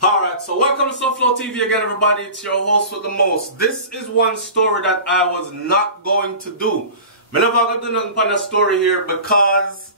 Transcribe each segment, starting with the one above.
Alright, so welcome to SouFLoTV again, everybody. It's your host with the most. This is one story that I was not going to do. I'm never going to do nothing on that story here because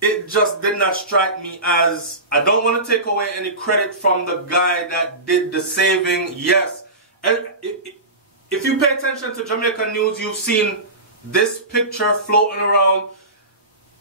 it just did not strike me as... I don't want to take away any credit from the guy that did the saving. Yes, if you pay attention to Jamaican news, you've seen this picture floating around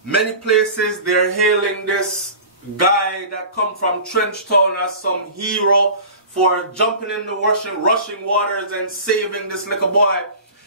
many places. They're hailing this guy that come from Trenchtown as some hero for jumping in the rushing waters and saving this little boy.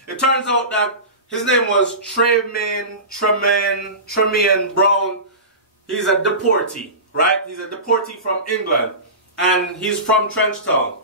It turns out that his name was Tremaine Brown. He's a deportee, right? He's a deportee from England, and he's from Trenchtown.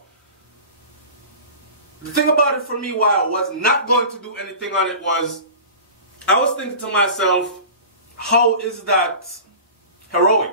The thing about it for me, why I was not going to do anything on it, was I was thinking to myself, how is that heroic?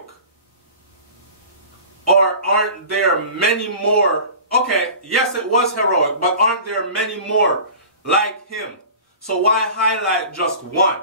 Or aren't there many more? Okay, yes, it was heroic, but aren't there many more like him? So why highlight just one,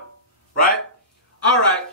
right? All right,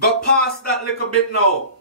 go past that little bit now.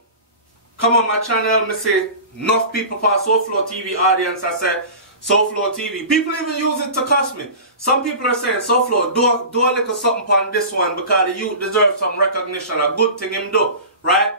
Come on my channel, me say, enough people past SouFLoTV audience, I said, SouFLoTV. People even use it to cuss me. Some people are saying, SouFlo, do a little something on this one because the youth deserve some recognition, a good thing him do, right?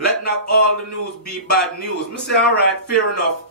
Let not all the news be bad news. Me say, alright, fair enough.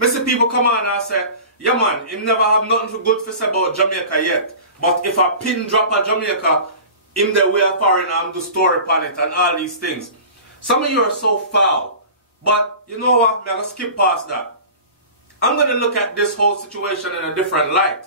Me see people come on and say, yeah man, him never have nothing good to say about Jamaica yet. But if a pin drop of Jamaica, him the way a foreigner and do story upon it and all these things. Some of you are so foul. But you know what, I'm going to skip past that. I'm going to look at this whole situation in a different light.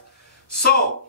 So,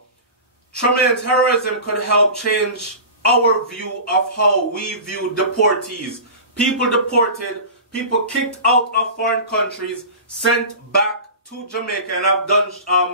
Tremaine's heroism could help change our view of how we view deportees. People deported, people kicked out of foreign countries, sent back to Jamaica, and I've done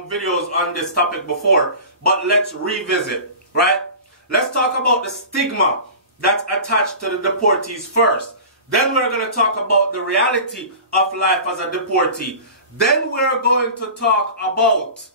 videos on this topic before, but let's revisit, right? Let's talk about the stigma that's attached to the deportees first. Then we're going to talk about the reality of life as a deportee. Then we're going to talk about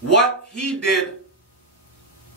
what he did,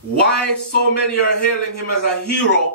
why so many are hailing him as a hero,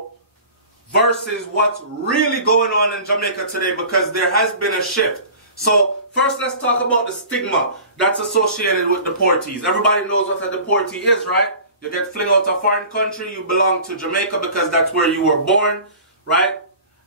versus what's really going on in Jamaica today, because there has been a shift. So first let's talk about the stigma that's associated with deportees. Everybody knows what a deportee is, right? You get flung out of a foreign country, you belong to Jamaica because that's where you were born, right?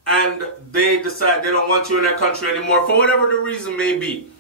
And they decide they don't want you in that country anymore for whatever the reason may be.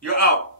You're out.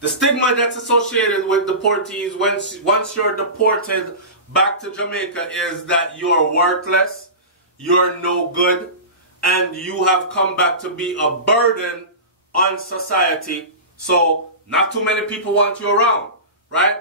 The stigma that's associated with deportees, once you're deported back to Jamaica, is that you're worthless, you're no good, and you have come back to be a burden on society. So not too many people want you around, right?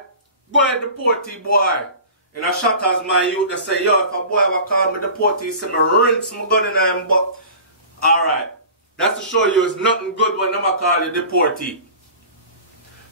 Go ahead, deportee boy. In a shot as my youth, they say, yo, if a boy will call me deportee, say me rinse my gun in him, but alright. That's to show you it's nothing good when them call you deportee.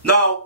Now,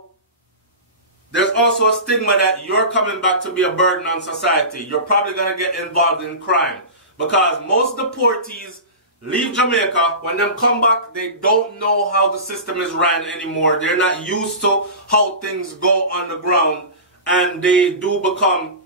there's also a stigma that you're coming back to be a burden on society. You're probably going to get involved in crime. Because most deportees leave Jamaica. When they come back, they don't know how the system is ran anymore. They're not used to how things go on the ground. And they do become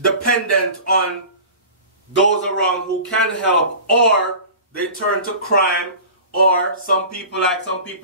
dependent on those around who can help. Or they turn to crime. Or some people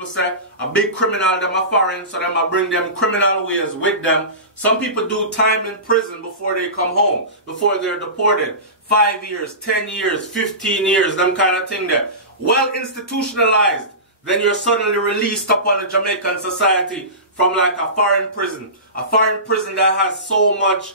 say, a big criminal, them are foreign, so them I bring them criminal ways with them. Some people do time in prison before they come home, before they're deported. 5 years, 10 years, 15 years, them kind of thing there. Well institutionalized, then you're suddenly released upon the Jamaican society from like a foreign prison. A foreign prison that has so much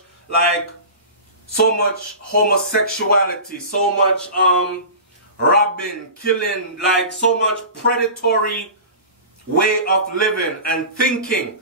homosexuality, so much robbing, killing, like so much predatory way of living and thinking.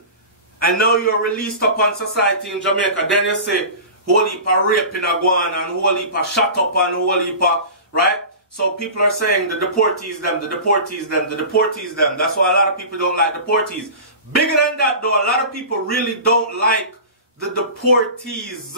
And now you're released upon society in Jamaica. Then you say, whole heap of raping a go on, and whole heap of shut up, and whole heap of, right? So people are saying the deportees them, the deportees them, the deportees them. That's why a lot of people don't like deportees. Bigger than that though, a lot of people really don't like the deportees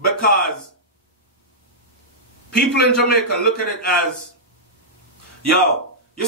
because people in Jamaica look at it as, yo, you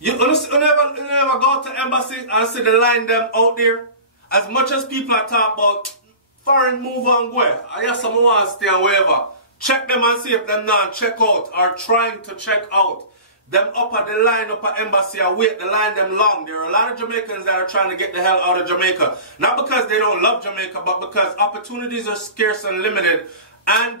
never go to embassy and see the line them out there. As much as people are talking about foreign move and go, I guess someone wants to stay and whatever. check them and see if them not check out or trying to check out. Them up at the line, up at embassy, and wait the line them long. There are a lot of Jamaicans that are trying to get the hell out of Jamaica. Not because they don't love Jamaica, but because opportunities are scarce and limited, and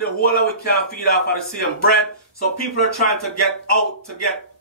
the whole of we can't feed off of the same bread. So people are trying to get out, to get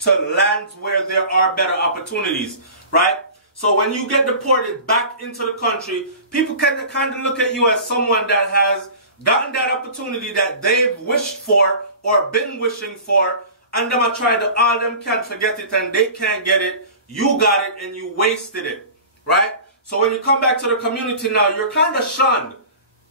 to lands where there are better opportunities, right? So when you get deported back into the country, people can kind of look at you as someone that has gotten that opportunity that they've wished for or been wishing for, and them are trying to, all them can't forget it and they can't get it. You got it and you wasted it, right? So when you come back to the community now, you're kind of shunned.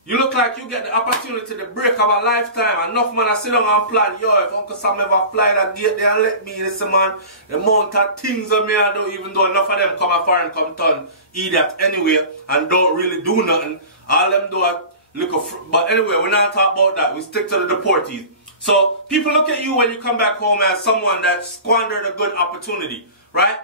You look like you get the opportunity to break of a lifetime. Enough man I sit down and plan, yo, if Uncle Sam ever fly that gate there and let me, listen man, the amount of things that me I do, even though enough of them come afar and come turn idiot anyway and don't really do nothing. All them do are look, but anyway, we're not talking about that. We stick to the deportees. So people look at you when you come back home as someone that squandered a good opportunity, right?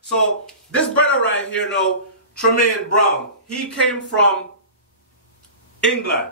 So this brother right here, now, Tremaine Brown, he came from England.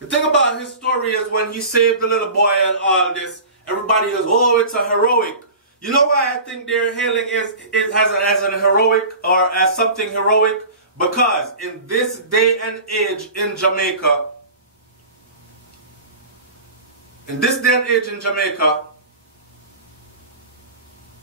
The thing about his story is when he saved the little boy and all this, everybody goes, oh, it's a heroic. You know why I think they're hailing it as an heroic or as something heroic? Because in this day and age in Jamaica,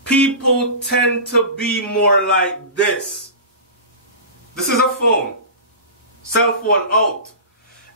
people tend to be more like this. This is a phone. Cell phone out.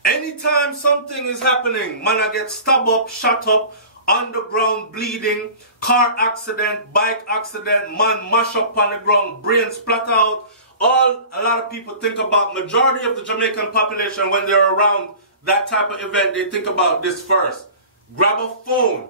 Anytime something is happening, man I get stabbed up, shot up, underground bleeding, car accident, bike accident, man mash up on the ground, brain splatter out. All a lot of people think about, majority of the Jamaican population when they're around that type of event, they think about this first. Grab a phone.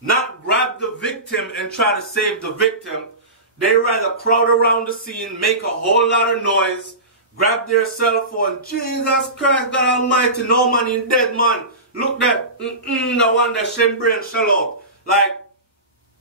Not grab the victim and try to save the victim. They rather crowd around the scene, make a whole lot of noise, grab their cell phone. Jesus Christ, God Almighty, no man in dead man. Look that, the one that shame brain shell out. Like,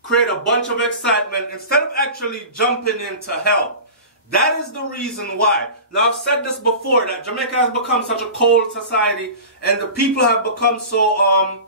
create a bunch of excitement instead of actually jumping in to help. That is the reason why. Now, I've said this before, that Jamaica has become such a cold society, and the people have become so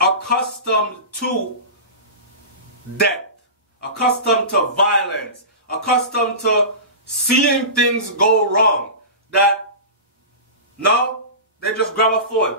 accustomed to death, accustomed to violence, accustomed to seeing things go wrong, that now they just grab a phone,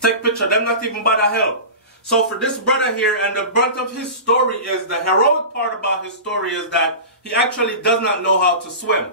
take picture, them not even by the help. So for this brother here, and the brunt of his story is, the heroic part about his story is that he actually does not know how to swim.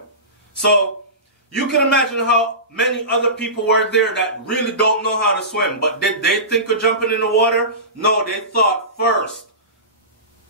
So you can imagine how many other people were there that really don't know how to swim. But did they think of jumping in the water? No, they thought first,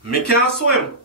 me can't swim,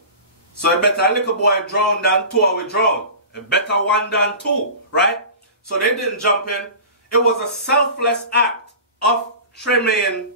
so I better a little boy drown than two I will drown. A better one than two, right? So they didn't jump in. It was a selfless act of Tremaine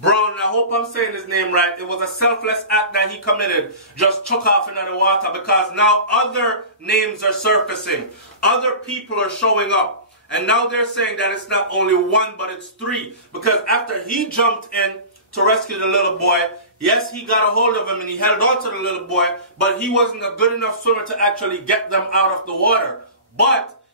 Brown. I hope I'm saying his name right. It was a selfless act that he committed. Just chuck off into the water, because now other names are surfacing. Other people are showing up. And now they're saying that it's not only one, but it's three. Because after he jumped in to rescue the little boy, yes, he got a hold of him and he held on to the little boy, but he wasn't a good enough swimmer to actually get them out of the water. But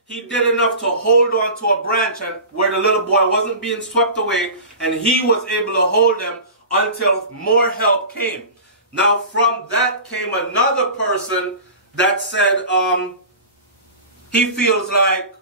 he did enough to hold on to a branch and where the little boy wasn't being swept away, and he was able to hold them until more help came. Now from that came another person that said he feels like,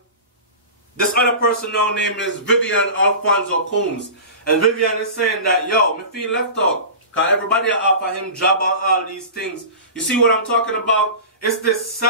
this other person now name is Vivian Alfonso Coombs. And Vivian is saying that, yo, me feel left out, because everybody offer him job on all these things. You see what I'm talking about? It's this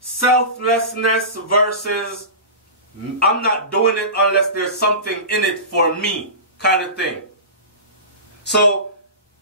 selflessness versus I'm not doing it unless there's something in it for me kind of thing. So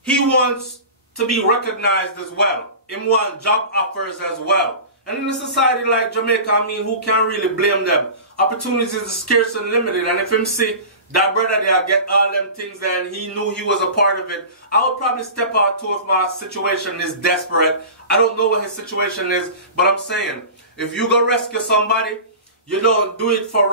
he wants to be recognized as well. He wants job offers as well. And in a society like Jamaica, I mean, who can really blame them? Opportunities are scarce and limited. And if him see that brother there get all them things and he knew he was a part of it, I would probably step out too if my situation is desperate. I don't know what his situation is, but I'm saying, if you go rescue somebody, you don't do it for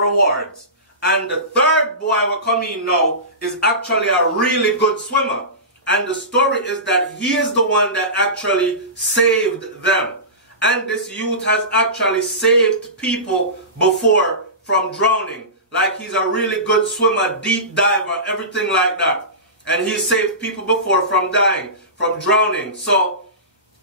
rewards. And the third boy will come in now is actually a really good swimmer. And the story is that he is the one that actually saved them. And this youth has actually saved people before from drowning. like he's a really good swimmer, deep diver, everything like that. And he saved people before from dying, from drowning. So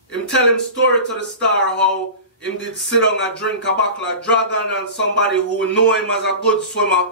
him tell him story to the star how him did sit down and drink a bottle of dragon, and somebody who know him as a good swimmer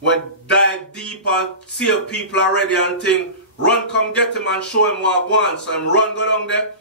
would dive deep and save people already and thing. Run come get him and show him what I want. So him run go down there,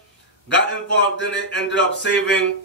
got involved in it, ended up saving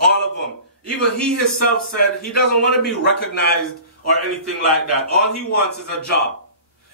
all of them. Even he himself said he doesn't want to be recognized or anything like that. All he wants is a job.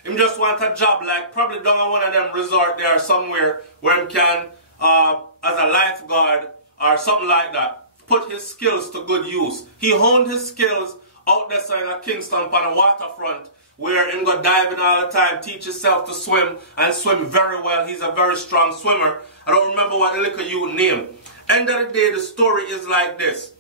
Him just want a job, like probably down at one of them resort there somewhere where him can, as a lifeguard or something like that, put his skills to good use. He honed his skills out there in Kingston on the waterfront, where him go diving all the time, teach himself to swim, and swim very well. He's a very strong swimmer. I don't remember what the little youth name. End of the day, the story is like this.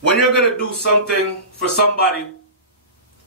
When you're going to do something for somebody,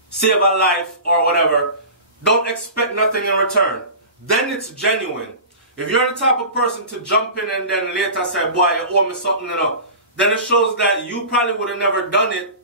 save a life or whatever, don't expect nothing in return. Then it's genuine. If you're the type of person to jump in and then later say, boy, you owe me something, then it shows that you probably would have never done it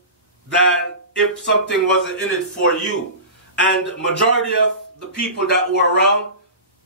than if something wasn't in it for you. And majority of the people that were around,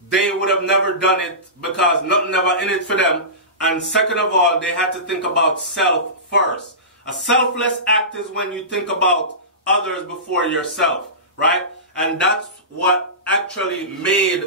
they would have never done it because nothing ever in it for them. And second of all, they had to think about self first. A selfless act is when you think about others before yourself, right? And that's what actually made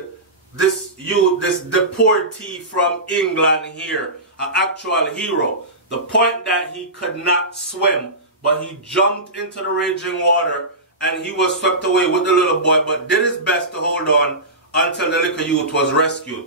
this youth, this deportee from England here, an actual hero. The point that he could not swim, but he jumped into the raging water and he was swept away with the little boy, but did his best to hold on until the little youth was rescued.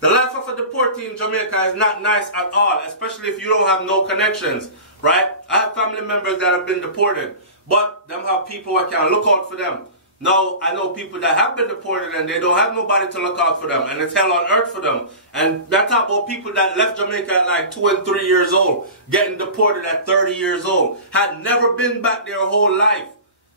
The life of a deportee in Jamaica is not nice at all, especially if you don't have no connections, right? I have family members that have been deported, but them have people who can look out for them. Now, I know people that have been deported and they don't have nobody to look out for them, and it's hell on earth for them. And that's about people that left Jamaica at like 2 and 3 years old, getting deported at 30 years old, had never been back their whole life.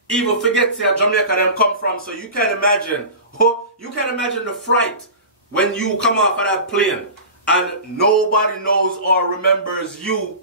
Even forget where Jamaica them come from, so you can't imagine. You can't imagine the fright when you come off of that plane and nobody knows or remembers you,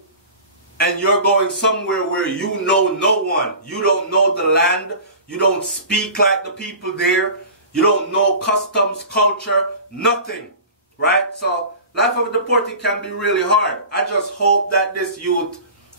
and you're going somewhere where you know no one. You don't know the land. You don't speak like the people there. You don't know customs, culture, nothing, right? So life of a deportee can be really hard. I just hope that this youth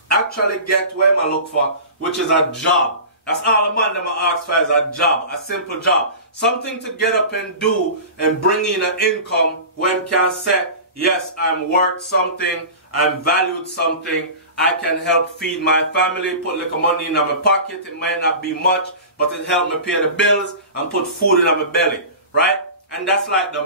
actually get where I look for, which is a job. That's all the man that I ask for is a job, a simple job. Something to get up and do and bring in an income when can say, yes, I'm worth something, I'm valued something, I can help feed my family, put a little money in my pocket. It might not be much, but it helped me pay the bills and put food in my belly, right? And that's like the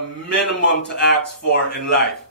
minimum to ask for in life.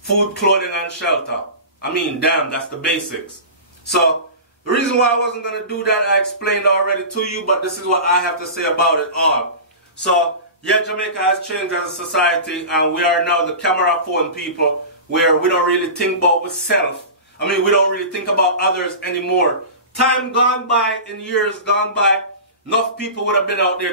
Food, clothing, and shelter. I mean, damn, that's the basics. So the reason why I wasn't going to do that, I explained already to you, but this is what I have to say about it all. So, yeah, Jamaica has changed as a society, and we are now the camera phone people, where we don't really think about ourselves. I mean, we don't really think about others anymore. Time gone by, in years gone by, enough people would have been out there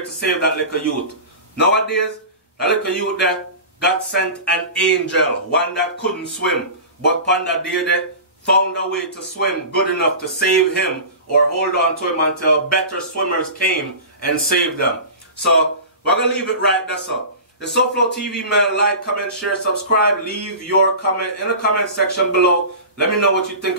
to save that little youth. Nowadays, that little youth there got sent an angel, one that couldn't swim, but upon that day they found a way to swim good enough to save him or hold on to him until better swimmers came and saved them. So, we're going to leave it right there, so. The SouFLoTV, man, like, comment, share, subscribe, leave your comment in the comment section below. Let me know what you think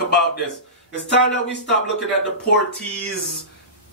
about this. It's time that we stop looking at deportees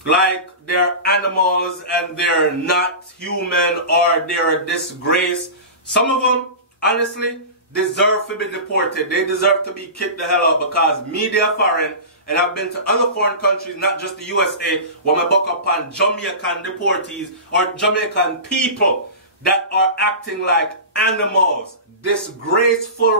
like they're animals and they're not human or they're a disgrace. Some of them, honestly, deserve to be deported. They deserve to be kicked the hell out because media foreign, and I've been to other foreign countries, not just the USA, where I buck up on Jamaican deportees or Jamaican people that are acting like animals. Disgraceful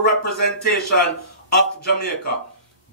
representation of Jamaica.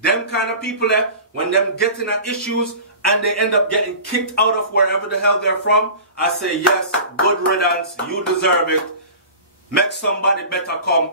Them kind of people there, when them get in issues and they end up getting kicked out of wherever the hell they're from, I say yes, good riddance, you deserve it. Make somebody better come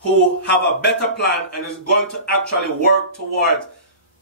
who have a better plan and is going to actually work towards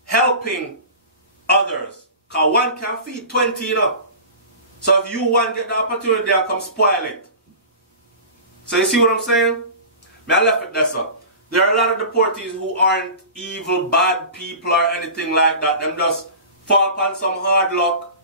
helping others. Because one can feed 20, you know. So if you one get the opportunity, I'll come spoil it. So you see what I'm saying? I left it there, so. There are a lot of deportees who aren't evil, bad people or anything like that. Them just fall upon some hard luck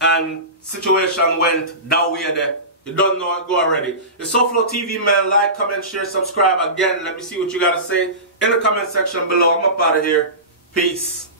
and situation went that way there. You don't know it, go already. It's SouFLoTV, man. Like, comment, share, subscribe. Again, let me see what you got to say in the comment section below. I'm up out of here. Peace.